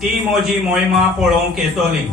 ती म्हजी मोहिमा पळोवंक येतली।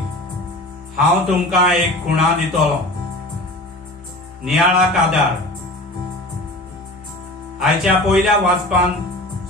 हांव तुमकां एक खुणा दितलो, नियाळाक आदार। आयच्या पयल्या वाचपान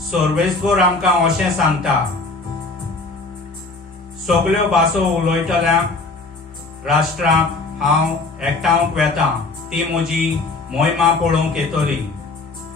सर्वेस्वर आमकां अशें सांगता, सगल्यो भासो उलयतल्यांक राष्ट्रांक हांव एकठांवक वेता, ती म्हजी मोहिमा पळोवंक येतली।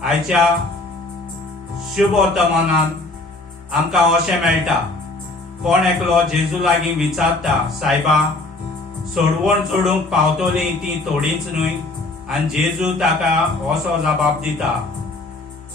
आयच्या शुभ वर्तमानांत आमकां अशें मेळटा, कोण एकलो जेजू लागीं विचारता, सायबा सोडवण सोडूंक पावतली ती थोडीच न्हय, आनी जेजू ताका असो जबाब दिता,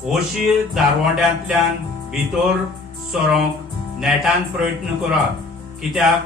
ओशीर दारवंट्यांतल्यान भितर सरोंक नेटान प्रयत्न करात, कित्याक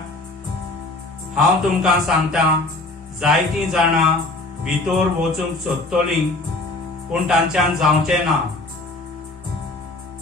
हांव तुमकां सांगतां, जायतीं जाणां भितर वचूंक सोदतलीं पूण तांच्यान जावचें ना।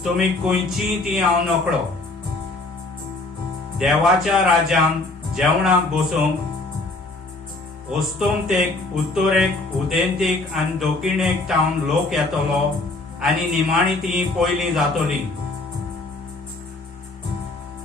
तुमी खंयचीं ती हांव नकळो। देवाच्या राज्यांत जेवणाक बसूंक ओस्तोमतेक, उत्तरेक, उदेंतेक आनी दक्षिणेक थावन लोक येतलो आनी निमाणी ती पयलीं जातली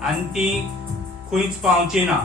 आनी ती खंयच पावची ना।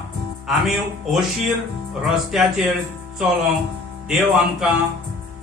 आमी ओशीर रस्त्याचेर चलोंक देव आमकां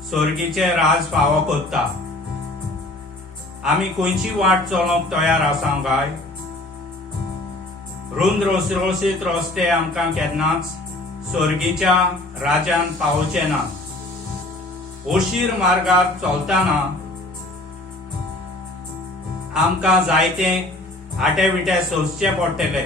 सर्गीचे राज फावो कोत्ता। आमी खंयची वाट चलोंक तयार आसा काय? रुंद रसरशीत रस्ते आमकां केन्नाच सर्गीच्या राज्यान पावोवचे ना। ओशीर मार्गार चलतना आमकां जायते आटेविटे सोंसचे पडटले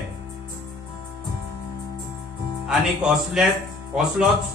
आनी कसलोच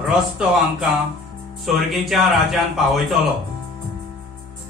रस्तो आमकां सर्गीच्या राज्यान पावयतलो।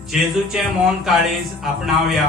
जेजूचें मोन काळीज आपणावया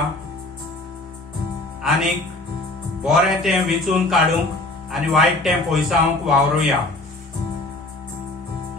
आनी बरें तें विचून काडूंक आनी वायट तें पयसावंक वावरुया।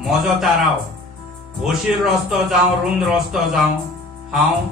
म्हजो थाराव ओशीर रस्तो जावं रुंद रस्तो जावं, हांव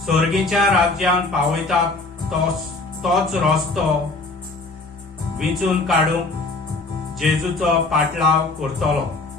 सर्गीच्या राज्यान पावयता तोच रस्तो विचून काडूंक जेजूचो पाटलाव करतलो।